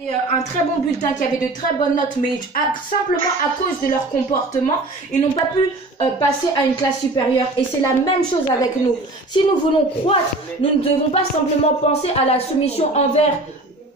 Un très bon bulletin, qui avait de très bonnes notes, mais simplement à cause de leur comportement, ils n'ont pas pu passer à une classe supérieure. Et c'est la même chose avec nous. Si nous voulons croître, nous ne devons pas simplement penser à la soumission envers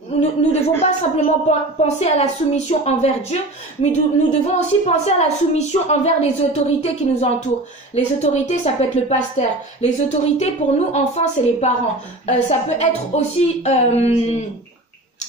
nous ne devons pas simplement penser à la soumission envers Dieu, mais nous devons aussi penser à la soumission envers les autorités qui nous entourent. Les autorités, ça peut être le pasteur. Les autorités, pour nous, enfants, c'est les parents. Ça peut être aussi...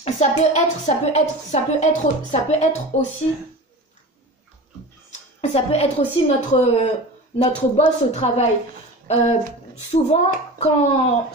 ça peut être aussi notre boss au travail. Souvent quand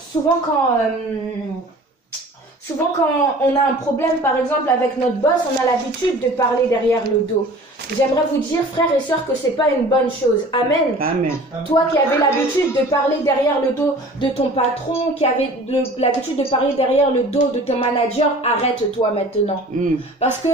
on a un problème, par exemple, avec notre boss, on a l'habitude de parler derrière le dos. J'aimerais vous dire, frères et sœurs, que c'est pas une bonne chose. Amen. Amen. Toi qui avais l'habitude de parler derrière le dos de ton patron, qui avait l'habitude de parler derrière le dos de ton manager, arrête-toi maintenant. Parce que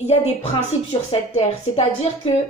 il y a des principes sur cette terre. C'est-à-dire que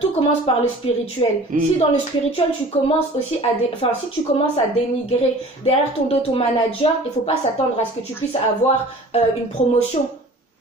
tout commence par le spirituel. Si dans le spirituel tu commences aussi si tu commences à dénigrer derrière ton dos ton manager, il faut pas s'attendre à ce que tu puisses avoir une promotion.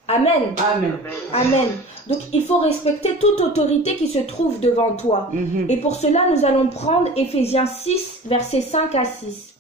Amen. Amen. Amen. Donc il faut respecter toute autorité qui se trouve devant toi. Et pour cela, nous allons prendre Éphésiens 6, versets 5 à 6.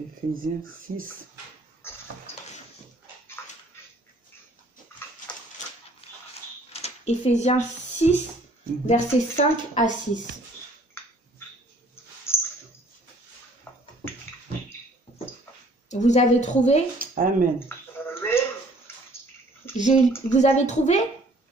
Éphésiens 6. Éphésiens 6, versets 5 à 6. Vous avez trouvé? Amen. Vous avez trouvé?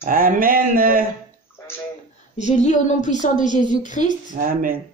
Amen. Je lis au nom puissant de Jésus-Christ. Amen.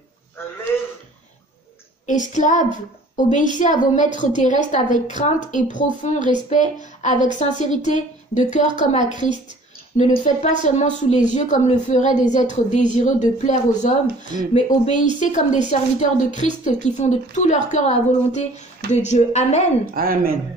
Esclaves, obéissez à vos maîtres terrestres avec crainte et profond respect, avec sincérité de cœur comme à Christ. Ne le faites pas seulement sous les yeux comme le feraient des êtres désireux de plaire aux hommes, mais obéissez comme des serviteurs de Christ qui font de tout leur cœur la volonté de Dieu. Amen. Amen.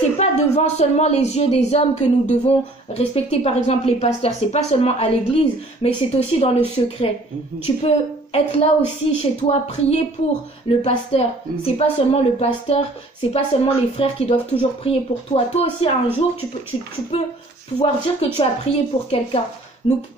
C'est pas devant seulement les yeux des hommes que nous devons respecter, par exemple, les pasteurs. C'est pas seulement à l'église, mais c'est aussi dans le secret. Tu peux être là aussi chez toi, prier pour le pasteur. C'est pas seulement le pasteur, c'est pas seulement les frères qui doivent toujours prier pour toi. Toi aussi, un jour, tu peux pouvoir dire que tu as prié pour quelqu'un.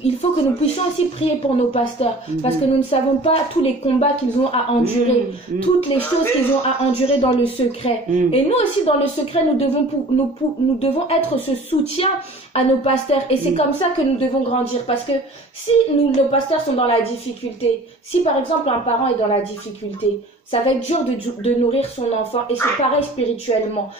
Il faut que nous puissions aussi prier pour nos pasteurs, parce que nous ne savons pas tous les combats qu'ils ont à endurer, toutes les choses qu'ils ont à endurer dans le secret. Et nous aussi, dans le secret, nous devons être ce soutien à nos pasteurs. Et c'est comme ça que nous devons grandir, parce que si nos pasteurs sont dans la difficulté, si par exemple un parent est dans la difficulté, ça va être dur de nourrir son enfant. Et c'est pareil spirituellement.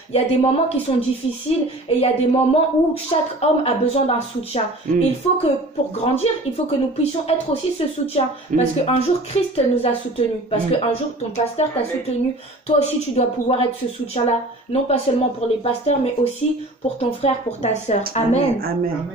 Il y a des moments qui sont difficiles et il y a des moments où chaque homme a besoin d'un soutien. Et il faut que, pour grandir, il faut que nous puissions être aussi ce soutien. Parce qu'un jour, Christ nous a soutenus. Parce qu'un jour, ton pasteur t'a soutenu. Toi aussi, tu dois pouvoir être ce soutien-là. Non pas seulement pour les pasteurs, mais aussi pour ton frère, pour ta sœur. Amen. Amen.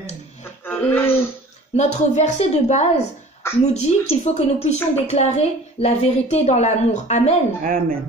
Et notre verset de base nous dit qu'il faut que nous puissions déclarer la vérité dans l'amour. Amen. Amen.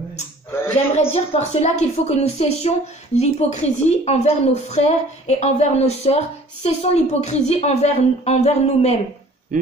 J'aimerais dire par cela qu'il faut que nous cessions l'hypocrisie envers nos frères et envers nos sœurs. Cessons l'hypocrisie envers nous-mêmes.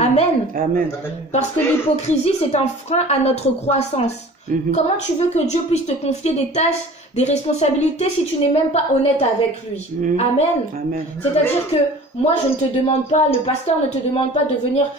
Amen. Amen. Parce que l'hypocrisie, c'est un frein à notre croissance. Comment tu veux que Dieu puisse te confier des tâches, des responsabilités si tu n'es même pas honnête avec lui? Amen. Amen. C'est-à-dire que moi, je ne te demande pas, le pasteur ne te demande pas de venir,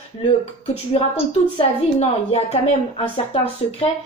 que tu lui racontes toute sa vie. Non, il y a quand même un certain secret.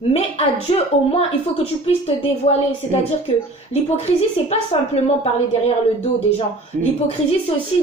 Mais à Dieu, au moins, il faut que tu puisses te dévoiler. C'est-à-dire que l'hypocrisie, c'est pas simplement parler derrière le dos des gens. L'hypocrisie, c'est aussi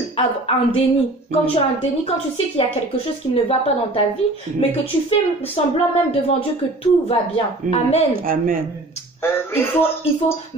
un déni. Quand tu as un déni, quand tu sais qu'il y a quelque chose qui ne va pas dans ta vie, mais que tu fais semblant même devant Dieu que tout va bien. Amen. Amen. Il faut,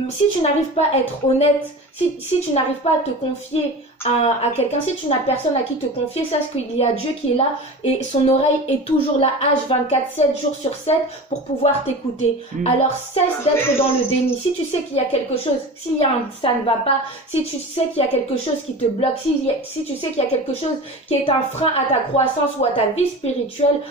si tu n'arrives pas à être honnête, si tu n'arrives pas à te confier à quelqu'un, si tu n'as personne à qui te confier, sache qu'il y a Dieu qui est là et son oreille est toujours là, H24, 7 jours sur 7 pour pouvoir t'écouter. Alors cesse d'être dans le déni. Si tu sais qu'il y a quelque chose, ça ne va pas, si tu sais qu'il y a quelque chose qui te bloque, si tu sais qu'il y a quelque chose qui est un frein à ta croissance ou à ta vie spirituelle,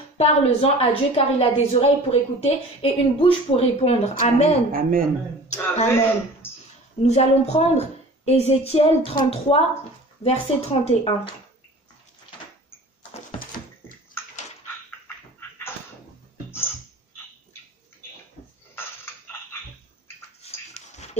parle-en à Dieu car il a des oreilles pour écouter et une bouche pour répondre. Amen. Amen. Amen. Nous allons prendre Ézéchiel 33, verset 31.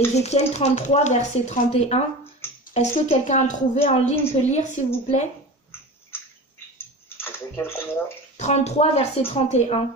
Ézéchiel 33, verset 31. Est-ce que quelqu'un a trouvé en ligne peut lire, s'il vous plaît? Ézéchiel combien? 33, verset 31.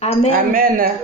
Amen. Amen.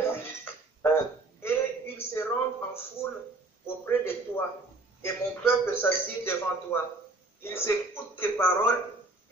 Et ils se rendent en foule auprès de toi, et mon peuple s'assied devant toi. Ils écoutent tes paroles,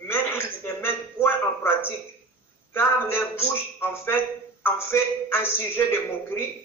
mais ils ne les mettent point en pratique, car leur bouche en fait un sujet de moquerie,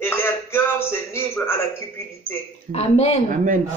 et leur cœur se livre à la cupidité. Amen. Amen.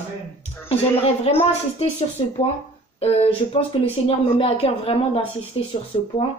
J'aimerais vraiment insister sur ce point. Je pense que le Seigneur me met à cœur vraiment d'insister sur ce point.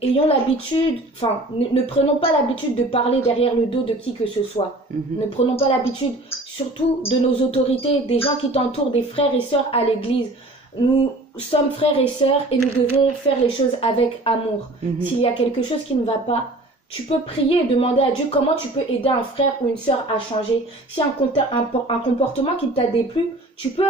Ayons l'habitude, ne prenons pas l'habitude de parler derrière le dos de qui que ce soit. Ne prenons pas l'habitude, surtout de nos autorités, des gens qui t'entourent, des frères et sœurs à l'église. Nous sommes frères et sœurs et nous devons faire les choses avec amour. S'il y a quelque chose qui ne va pas, tu peux prier et demander à Dieu comment tu peux aider un frère ou une sœur à changer. Si un comportement qui t'a déplu, tu peux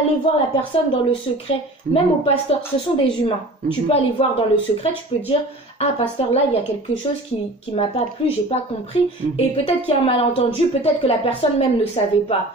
aller voir la personne dans le secret. Même au pasteur, ce sont des humains. Tu peux aller voir dans le secret, tu peux dire « Ah, pasteur, là, il y a quelque chose qui m'a pas plu, j'ai pas compris. » Et peut-être qu'il y a un malentendu, peut-être que la personne même ne savait pas.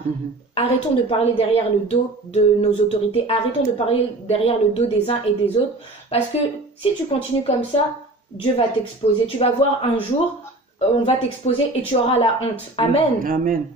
Arrêtons de parler derrière le dos de nos autorités. Arrêtons de parler derrière le dos des uns et des autres. Parce que si tu continues comme ça, Dieu va t'exposer. Tu vas voir un jour, on va t'exposer et tu auras la honte. Amen. Amen.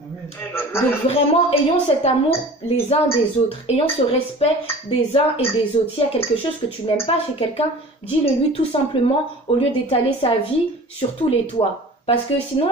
Donc vraiment, ayons cet amour les uns des autres. Ayons ce respect des uns et des autres. S'il y a quelque chose que tu n'aimes pas chez quelqu'un, dis-le lui tout simplement au lieu d'étaler sa vie sur tous les toits. Parce que sinon,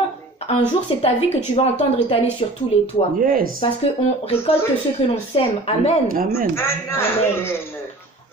un jour, c'est ta vie que tu vas entendre étaler sur tous les toits. Yes. Parce qu'on récolte ce que l'on sème. Amen. Amen. Amen.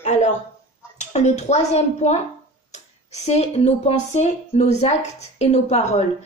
Alors, le troisième point, c'est nos pensées, nos actes et nos paroles.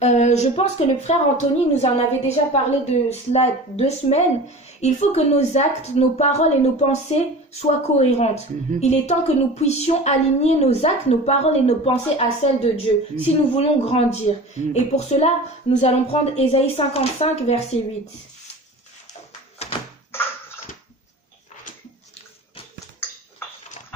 Je pense que le frère Anthony nous en avait déjà parlé de cela 2 semaines. Il faut que nos actes, nos paroles et nos pensées soient cohérentes. Il est temps que nous puissions aligner nos actes, nos paroles et nos pensées à celles de Dieu, si nous voulons grandir. Et pour cela, nous allons prendre Ésaïe 55, verset 8.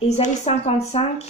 Ésaïe 55,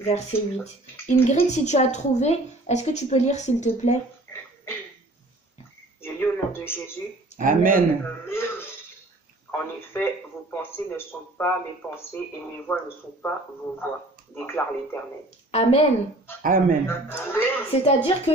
verset 8. Ingrid, si tu as trouvé, est-ce que tu peux lire s'il te plaît? Je lis au nom de Jésus. Amen. En effet, vos pensées ne sont pas mes pensées et mes voix ne sont pas vos voix, déclare l'Éternel. Amen. Amen. C'est-à-dire que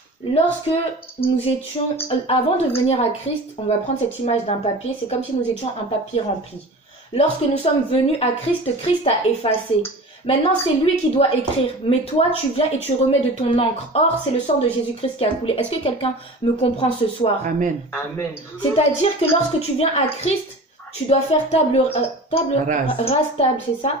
lorsque nous étions, avant de venir à Christ, on va prendre cette image d'un papier, c'est comme si nous étions un papier rempli. Lorsque nous sommes venus à Christ, Christ a effacé. Maintenant, c'est lui qui doit écrire. Mais toi, tu viens et tu remets de ton encre. Or, c'est le sang de Jésus-Christ qui a coulé. Est-ce que quelqu'un me comprend ce soir? Amen. Amen. C'est-à-dire que lorsque tu viens à Christ, tu dois faire table rase, c'est ça?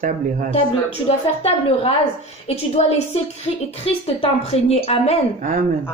Table rase. Tu dois faire table rase et tu dois laisser Christ t'imprégner. Amen. Amen.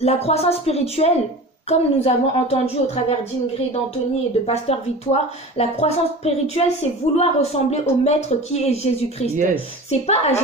La croissance spirituelle, comme nous avons entendu au travers d'Ingrid, d'Anthony et de Pasteur Victoire, la croissance spirituelle, c'est vouloir ressembler au Maître qui est Jésus-Christ. Yes. C'est pas à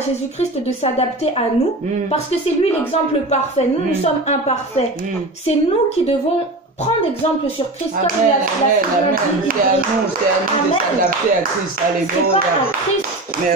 Jésus-Christ de s'adapter à nous, parce que c'est lui l'exemple parfait. Nous, nous sommes imparfaits. C'est nous qui devons prendre exemple sur Christ. Amen. Comme Amen. C'est à nous de s'adapter à Christ. Alléluia.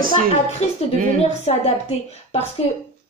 C'est pas à Christ de venir s'adapter. Parce que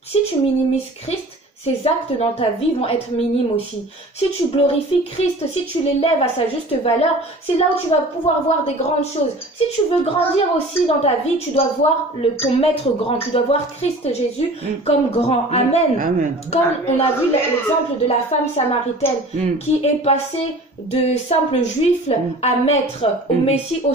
si tu minimises Christ, ses actes dans ta vie vont être minimes aussi. Si tu glorifies Christ, si tu l'élèves à sa juste valeur, c'est là où tu vas pouvoir voir des grandes choses. Si tu veux grandir aussi dans ta vie, tu dois voir ton maître grand. Tu dois voir Christ Jésus comme grand. Amen. Amen. Comme on a vu l'exemple de la femme samaritaine qui est passée de simple juif à maître, au Messie, au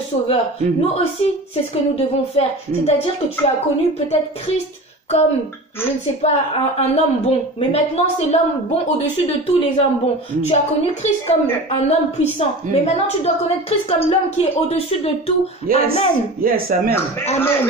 Sauveur. Nous aussi, c'est ce que nous devons faire. C'est-à-dire que tu as connu peut-être Christ comme, je ne sais pas, un homme bon. Mais maintenant, c'est l'homme bon au-dessus de tous les hommes bons. Tu as connu Christ comme un homme puissant. Mais maintenant, tu dois connaître Christ comme l'homme qui est au-dessus de tout. Yes. Amen. Yes, amen. Amen.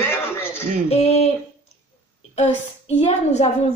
Et hier, nous avons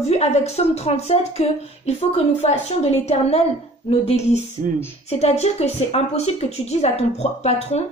vu avec Psaume 37 que il faut que nous fassions de l'Éternel nos délices. C'est-à-dire que c'est impossible que tu dises à ton patron,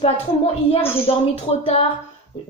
patron, bon, hier j'ai dormi trop tard.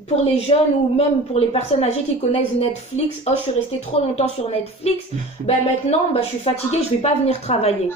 Pour les jeunes ou même pour les personnes âgées qui connaissent Netflix, oh, je suis restée trop longtemps sur Netflix, ben maintenant, je suis fatiguée, je vais pas venir travailler.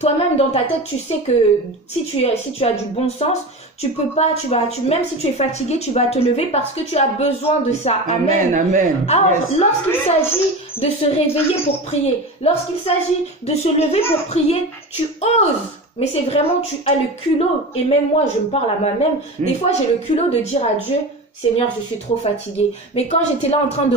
Toi-même, dans ta tête, tu sais que si tu as du bon sens, tu peux pas, même si tu es fatigué, tu vas te lever parce que tu as besoin de ça. Amen. Amen. Alors, lorsqu'il s'agit de se réveiller pour prier, lorsqu'il s'agit de se lever pour prier, tu oses. Mais c'est vraiment, tu as le culot. Et même moi, je me parle à moi-même. Des fois, j'ai le culot de dire à Dieu, Seigneur, je suis trop fatiguée. Mais quand j'étais là en train de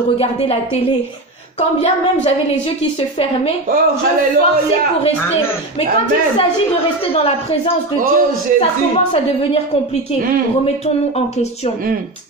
regarder la télé, quand bien même j'avais les yeux qui se fermaient, je forçais pour rester. Mais quand il s'agit de rester dans la présence de Dieu, ça commence à devenir compliqué. Remettons-nous en question.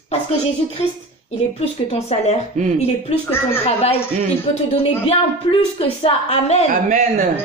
Parce que Jésus-Christ, il est plus que ton salaire, il est plus que ton travail, il peut te donner bien plus que ça. Amen. Amen.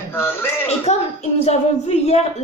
Et comme nous avons vu hier,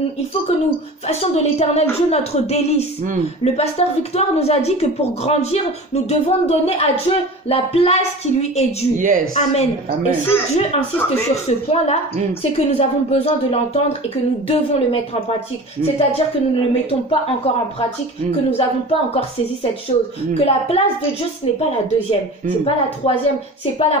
il faut que nous fassions de l'Éternel Dieu notre délice. Le pasteur Victoire nous a dit que pour grandir, nous devons donner à Dieu la place qui lui est due. Yes. Amen. Amen. Et si Dieu insiste sur ce point-là, c'est que nous avons besoin de l'entendre et que nous devons le mettre en pratique. C'est-à-dire que nous ne le mettons pas encore en pratique, que nous n'avons pas encore saisi cette chose. Que la place de Dieu, ce n'est pas la deuxième, c'est pas la troisième, c'est pas la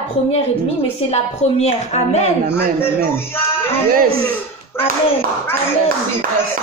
première et demie, mais c'est la première. Amen. Amen. Amen. Amen. Yes. Amen. Amen. Merci.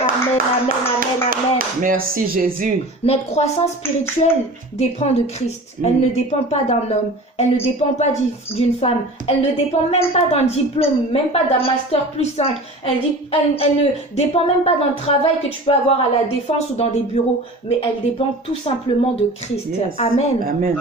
Amen, amen, amen, amen. Merci Jésus. Notre croissance spirituelle dépend de Christ. Elle ne dépend pas d'un homme. Elle ne dépend pas d'une femme. Elle ne dépend même pas d'un diplôme, même pas d'un master plus 5. Elle ne dépend même pas d'un travail que tu peux avoir à la défense ou dans des bureaux. Mais elle dépend tout simplement de Christ. Yes. Amen. Amen.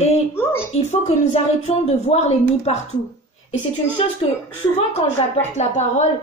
Et il faut que nous arrêtions de voir l'ennemi partout. Et c'est une chose que souvent quand j'apporte la parole,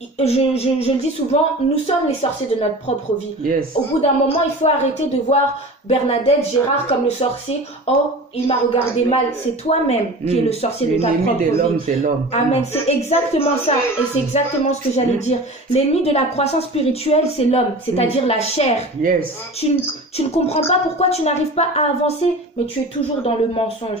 je le dis souvent, nous sommes les sorciers de notre propre vie. Yes. Au bout d'un moment, il faut arrêter de voir Bernadette, Gérard comme le sorcier. Oh, il m'a regardé mal. C'est toi-même qui es le sorcier de ta propre vie. L'ennemi de l'homme, c'est l'homme. Amen. C'est exactement ça. Et c'est exactement ce que j'allais dire. L'ennemi de la croissance spirituelle, c'est l'homme, c'est-à-dire la chair. Yes. Tu ne comprends pas pourquoi tu n'arrives pas à avancer, mais tu es toujours dans le mensonge.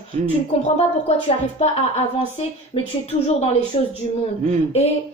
Tu ne comprends pas pourquoi tu n'arrives pas à avancer, mais tu es toujours dans les choses du monde. Et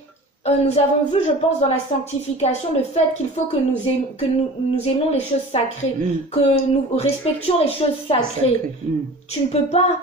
nous avons vu, je pense, dans la sanctification, le fait qu'il faut que nous aimions les choses sacrées, que nous respections les choses sacrées. Tu ne peux pas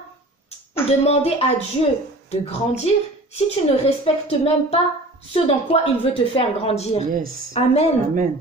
demander à Dieu de grandir si tu ne respectes même pas ce dans quoi il veut te faire grandir. Yes. Amen. Amen.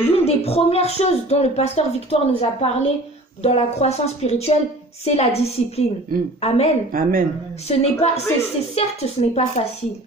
L'une des premières choses dont le pasteur Victoire nous a parlé dans la croissance spirituelle, c'est la discipline. Amen. Amen. Ce n'est pas, certes, ce n'est pas facile.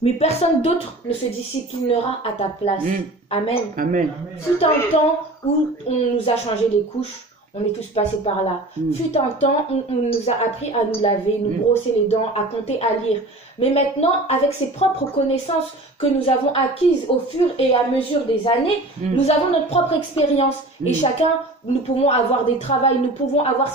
Mais personne d'autre ne se disciplinera à ta place. Amen. Amen. Fut un temps où on nous a changé les couches, on est tous passés par là. Fut un temps où on nous a appris à nous laver, nous brosser les dents, à compter, à lire. Mais maintenant, avec ces propres connaissances que nous avons acquises au fur et à mesure des années, nous avons notre propre expérience. Et chacun, nous pouvons avoir des travails, nous pouvons avoir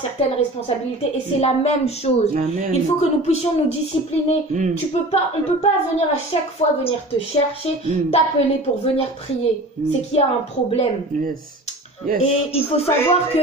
certaines responsabilités. Et c'est la même chose. Amen. Il faut que nous puissions nous discipliner. On ne peut pas venir à chaque fois venir te chercher, t'appeler pour venir prier. C'est qu'il y a un problème. Yes. Yes. Et il faut savoir que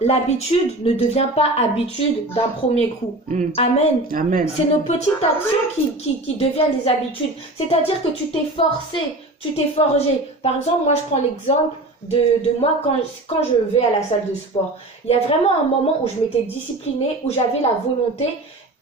l'habitude ne devient pas habitude d'un premier coup. Amen. Amen. C'est nos petites actions qui deviennent des habitudes. C'est-à-dire que tu t'es forcé, tu t'es forgé. Par exemple, moi je prends l'exemple de moi quand je vais à la salle de sport. Il y a vraiment un moment où je m'étais disciplinée, où j'avais la volonté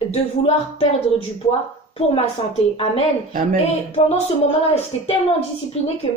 de vouloir perdre du poids pour ma santé. Amen. Amen. Et pendant ce moment-là, j'étais tellement disciplinée que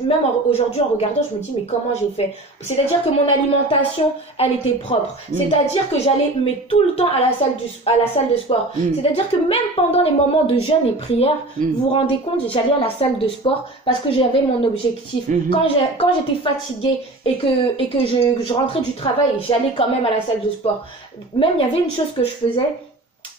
même aujourd'hui en regardant, je me dis mais comment j'ai fait? C'est-à-dire que mon alimentation, elle était propre. C'est-à-dire que j'allais mais tout le temps à la salle de sport. C'est-à-dire que même pendant les moments de jeûne et prière, vous vous rendez compte, j'allais à la salle de sport parce que j'avais mon objectif. Quand j'étais fatiguée et que je rentrais du travail, j'allais quand même à la salle de sport. Même il y avait une chose que je faisais,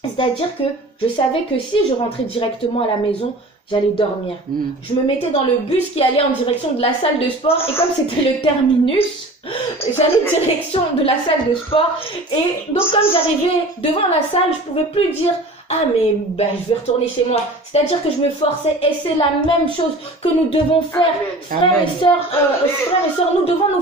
c'est-à-dire que je savais que si je rentrais directement à la maison, j'allais dormir. Je me mettais dans le bus qui allait en direction de la salle de sport et comme c'était le terminus, j'allais direction de la salle de sport et donc comme j'arrivais devant la salle, je pouvais plus dire ah mais je vais retourner chez moi. C'est-à-dire que je me forçais et c'est la même chose que nous devons faire. Frères et sœurs, nous devons nous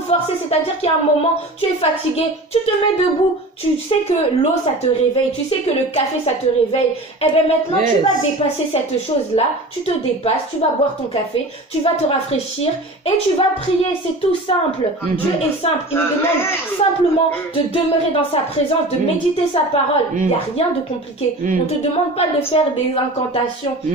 forcer. C'est-à-dire qu'il y a un moment, tu es fatigué, tu te mets debout, tu sais que l'eau ça te réveille, tu sais que le café ça te réveille, et bien maintenant tu vas dépasser cette chose-là, tu te dépasses, tu vas boire ton café, tu vas te rafraîchir et tu vas prier, c'est tout simple. Dieu est simple, il nous demande simplement de demeurer dans sa présence, de méditer sa parole, il n'y a rien de compliqué. On ne te demande pas de faire des incantations.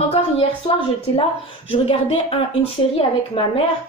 Encore hier soir, j'étais là, je regardais une série avec ma mère.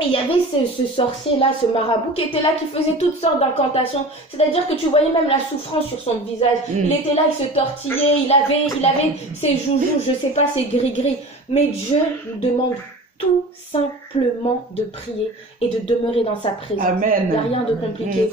Et il y avait ce sorcier-là, ce marabout qui était là, qui faisait toutes sortes d'incantations. C'est-à-dire que tu voyais même la souffrance sur son visage. Il était là, il se tortillait, il avait ses joujoux, je sais pas, ses gris-gris. Mais Dieu nous demande tout simplement de prier et de demeurer dans sa présence. Amen. Il n'y a rien de compliqué.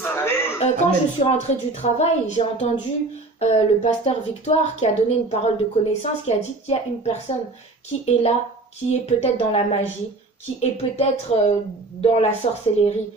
Quand je suis rentrée du travail, j'ai entendu le pasteur Victoire qui a donné une parole de connaissance, qui a dit qu'il y a une personne qui est là, qui est peut-être dans la magie, qui est peut-être dans la sorcellerie.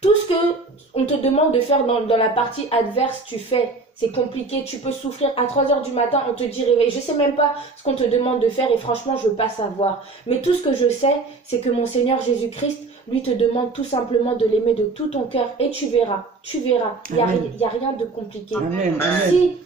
Tout ce que on te demande de faire dans la partie adverse, tu fais. C'est compliqué, tu peux souffrir. À 3 h du matin, on te dit réveille. Je sais même pas ce qu'on te demande de faire et franchement, je veux pas savoir. Mais tout ce que je sais, c'est que mon Seigneur Jésus-Christ, lui, te demande tout simplement de l'aimer de tout ton cœur et tu verras. Il y a rien de compliqué. Amen. Si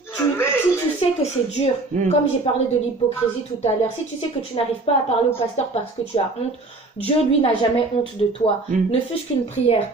tu sais que c'est dur, comme j'ai parlé de l'hypocrisie tout à l'heure, si tu sais que tu n'arrives pas à parler au pasteur parce que tu as honte, Dieu, lui, n'a jamais honte de toi. Ne fût-ce qu'une prière.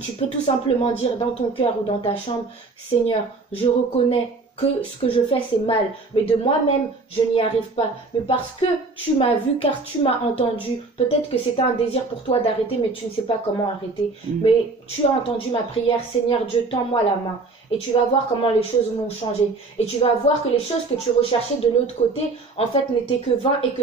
Tu peux tout simplement dire dans ton cœur ou dans ta chambre, Seigneur, je reconnais que ce que je fais c'est mal, mais de moi-même je n'y arrive pas, mais parce que tu m'as vu, car tu m'as entendu, peut-être que c'était un désir pour toi d'arrêter, mais tu ne sais pas comment arrêter, mais tu as entendu ma prière, Seigneur Dieu, tends-moi la main, et tu vas voir comment les choses vont changer, et tu vas voir que les choses que tu recherchais de l'autre côté, en fait n'étaient que vains, et que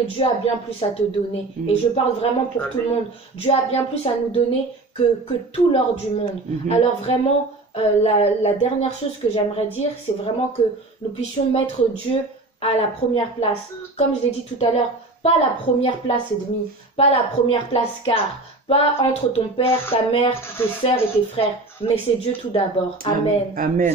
Dieu a bien plus à te donner, et je parle vraiment pour tout le monde, Dieu a bien plus à nous donner que tout l'or du monde, alors vraiment, la dernière chose que j'aimerais dire, c'est vraiment que nous puissions mettre Dieu à la première place. Comme je l'ai dit tout à l'heure, pas la première place et demie, pas la première place quart, pas entre ton père, ta mère, tes sœurs et tes frères, mais c'est Dieu tout d'abord. Amen. Amen.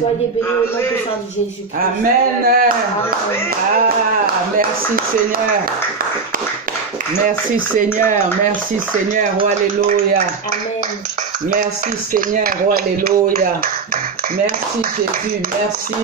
Soyez bénis au nom puissant de Jésus. Amen. Ah, merci Seigneur. Merci Seigneur. Merci Seigneur. Oh, alléluia. Amen. Merci Seigneur, oh alléluia. Merci Jésus, merci.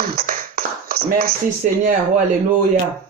Merci Seigneur, oh alléluia.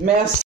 Merci.